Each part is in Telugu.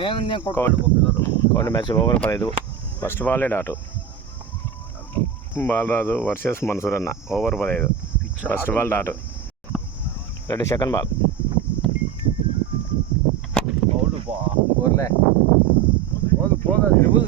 Count match over 15. ఫస్ట్ బాలే డాటు. బాలరాజు వర్సెస్ మన్సూర్ అన్న over 15. First ball dot. Ready second ball.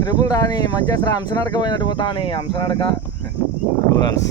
Triple రాని మంచిగా హంసనడక పోయినట్టు పోతామని హంసనడక 2 runs.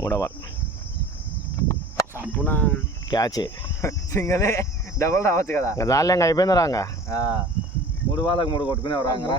మూడో బాల్ సంపూర్ణ క్యాచ్. సింగలే డబల్ రావచ్చు కదా. జాలేంగా అయిపోయింది రాంగా. 3 బాళ్ళకి 3 కొట్టుకునేవు రాంగా.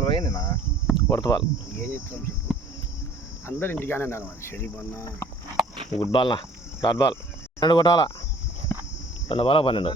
పోయిందినా ఫోర్త్ బాల్. ఏం చెప్తాం చెప్పు, అందరు ఇంటికానే ఉన్నారు మరి. షరీ బన్నా గుడ్ బాల్ నా. డాట్ బాల్ 2 కొట్టాలా. 2 బాల్ 12.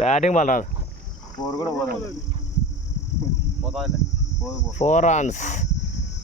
బ్యాటింగ్ బాల్ రాదు. 4 కూడా పోతుంది. 4 runs.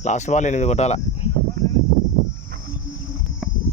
లాస్ట్ బాల్ 8 కొట్టాలా.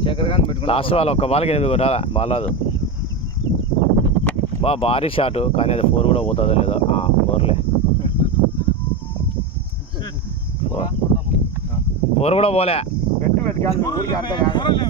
శేఖర్ గారిని పెట్టుకుని లాస్ట్ బాల్ ఒక్క బాల్కి 8 కొట్టాలా. బాల్ రాదు. భారీ షాటు కానీ అది 4 కూడా పోతుందో లేదో. 4లే. 4 కూడా పోలే.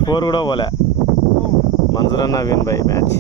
4 కూడా పోలే. మన్సూర్ అన్న విన్ బై మ్యాచ్.